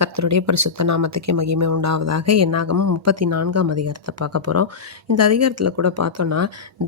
கர்த்தருடைய பரிசுத்த நாமத்துக்கே மகிமை உண்டாவதாக. என்னாகமம் 34ஆம் அதிகாரத்தை பார்க்க போகிறோம். இந்த அதிகாரத்தில் கூட பார்த்தோன்னா,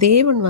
தேவன்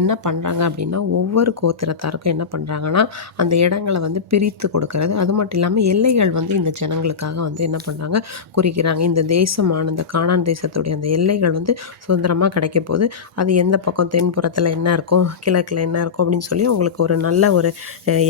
என்ன பண்ணுறாங்க அப்படின்னா, ஒவ்வொரு கோத்திரத்தாருக்கும் என்ன பண்ணுறாங்கன்னா, அந்த இடங்களை பிரித்து கொடுக்கறது. அது மட்டும் இல்லாமல் எல்லைகள் இந்த ஜனங்களுக்காக என்ன பண்ணுறாங்க, குறிக்கிறாங்க. இந்த தேசமான இந்த கானான் தேசத்துடைய அந்த எல்லைகள் சுதந்திரமாக கிடைக்க போது, அது எந்த பக்கம் தென்புறத்தில் என்ன இருக்கும், கிழக்கில் என்ன இருக்கும் அப்படின்னு சொல்லி அவங்களுக்கு ஒரு நல்ல ஒரு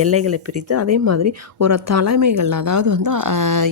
எல்லைகளை பிரித்து, அதே மாதிரி ஒரு தலைமைகள், அதாவது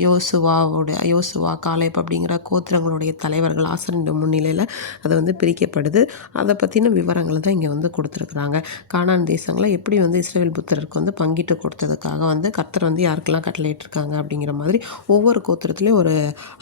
யோசுவா காலேப் அப்படிங்கிற கோத்திரங்களுடைய தலைவர்கள் ஆசரின் முன்னிலையில் அது பிரிக்கப்படுது. அதை பற்றின விவரங்களை தான் இங்கே கொடுத்துருக்குறாங்க. கானான் தேசங்களை எப்படி இஸ்ரவேல் புத்திரருக்கு பங்கிட்டு கொடுத்ததுக்காக கர்த்தர் யாருக்கெல்லாம் கட்டளையிட்டிருக்காங்க அப்படிங்கிற மாதிரி ஒவ்வொரு கோத்திரத்துலேயும் ஒரு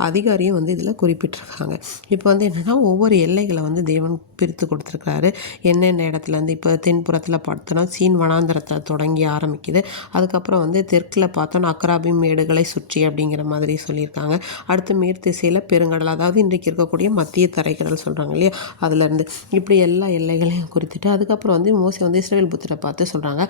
அதிகாரியும் இதில் குறிப்பிட்டிருக்காங்க. இப்போ என்னென்னா ஒவ்வொரு எல்லைகளை தேவன் பிரித்து கொடுத்துருக்காரு. என்னென்ன இடத்துலேருந்து இப்போ தென்புறத்தில் பார்த்தோன்னா சீன் வனாந்தரத்தை தொடங்கி ஆரம்பிக்குது. அதுக்கப்புறம் தெற்கில் பார்த்தோன்னா அக்ராபிம் மேடுகளை சுற்றி அப்படிங்கிற மாதிரி சொல்லியிருக்காங்க. அடுத்து மேற்திசையில் பெருங்கடல், அதாவது இன்றைக்கு இருக்கக்கூடிய மத்திய தரைக்கடல் சொல்கிறாங்க இல்லையா, அதுலேருந்து இப்படி எல்லா எல்லைகளையும் குறித்துட்டு அதுக்கப்புறம் மோசே இஸ்ரவேல் புத்திரை பார்த்து சொல்கிறாங்க,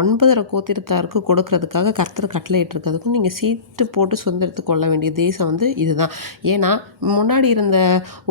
9 கோத்திரத்தாருக்கு கொடுக்கறதுக்காக கர்த்தர் கட்டளையிட்டிருக்கிறதுக்கும் நீங்கள் சீட்டு போட்டு சுதந்திரத்து கொள்ள வேண்டிய தேசம் இதுதான். ஏன்னா முன்னாடி இருந்த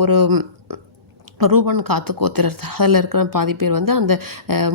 ஒரு ரூபன் காத்து கோத்திரத்தை அதில் இருக்கிற பாதி பேர் அந்த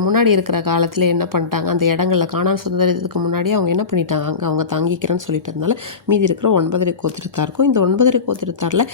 முன்னாடி இருக்கிற காலத்தில் என்ன பண்ணிட்டாங்க, அந்த இடங்களில் கானான் சுதந்திரத்துக்கு முன்னாடி அவங்க என்ன பண்ணிட்டாங்க, அங்கே அவங்க தங்கிக்கிறேன்னு சொல்லிட்டதுனால மீதி இருக்கிற 9 கோத்திரத்தாருக்கும் இந்த 9 கோத்திரத்தாரில்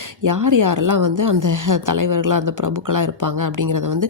யாரெல்லாம் அந்த தலைவர்களாக அந்த பிரபுக்களாக இருப்பாங்க அப்படிங்கிறத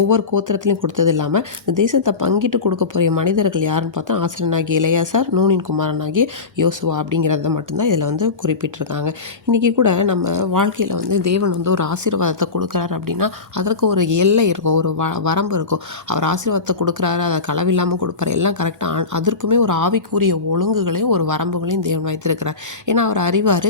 ஒவ்வொரு கோத்திரத்துலையும் கொடுத்தது இல்லாமல் இந்த தேசத்தை பங்கிட்டு கொடுக்க போகிற மனிதர்கள் யாருன்னு பார்த்தா ஆசிரியனாகிய இளையாசார், நூனின் குமாரனாகிய யோசுவா அப்படிங்கிறத மட்டும்தான் இதில் குறிப்பிட்டிருக்காங்க. இன்றைக்கி கூட நம்ம வாழ்க்கையில் தேவன் ஒரு ஆசீர்வாதத்தை கொடுக்குறாரு அப்படின்னா அதற்கு ஒரு எல்லை இருக்கும், ஒரு வரம்பு இருக்கும். அவர் ஆசீர்வாதத்தை கொடுக்குறாரு, அதை களவில்லாமல் கொடுப்பாரு, எல்லாம் கரெக்டாக. அதற்குமே ஒரு ஆவிக்குரிய ஒழுங்குகளையும் ஒரு வரம்புகளையும் தேவன் வைத்திருக்கிறார். ஏன்னா அவர் அறிவார்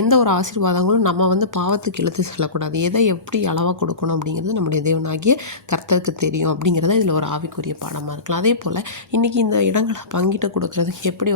எந்த ஒரு ஆசீர்வாதங்களும் நம்ம பாவத்துக்கு இழுத்து செல்லக்கூடாது, எதை எப்படி அளவாக கொடுக்கணும் அப்படிங்கிறது நம்முடைய தேவனாகிய கர்த்தருக்கு தெரியும். அப்படிங்கிறத இதில் ஒரு ஆவிக்குரிய பாடமாக இருக்கலாம். அதே போல் இன்றைக்கி இந்த இடங்களை பங்கிட்டு கொடுக்குறதுக்கு எப்படி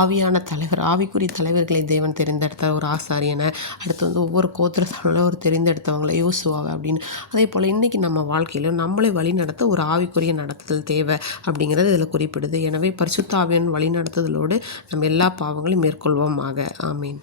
ஆவியான தலைவர், ஆவிக்குரிய தலைவர்களை தேவன் தெரிந்தெடுத்தார். ஒரு ஆசாரியனை, அடுத்து ஒவ்வொரு கோத்திரத்தோட ஒரு தெரிந்தெடுத்தவங்களை யோசுவாவை அப்படின்னு. அதே போல் இன்றைக்கி நம்ம வாழ்க்கையில் நம்மளை வழிநடத்த ஒரு ஆவிக்குரிய நடத்துதல் தேவை அப்படிங்கிறது இதில் குறிப்பிடுது. எனவே பரிசுத்த ஆவியின் வழிநடத்துதலோடு நம்ம எல்லா பாவங்களையும் மேற்கொள்வோமாக. ஆமீன்.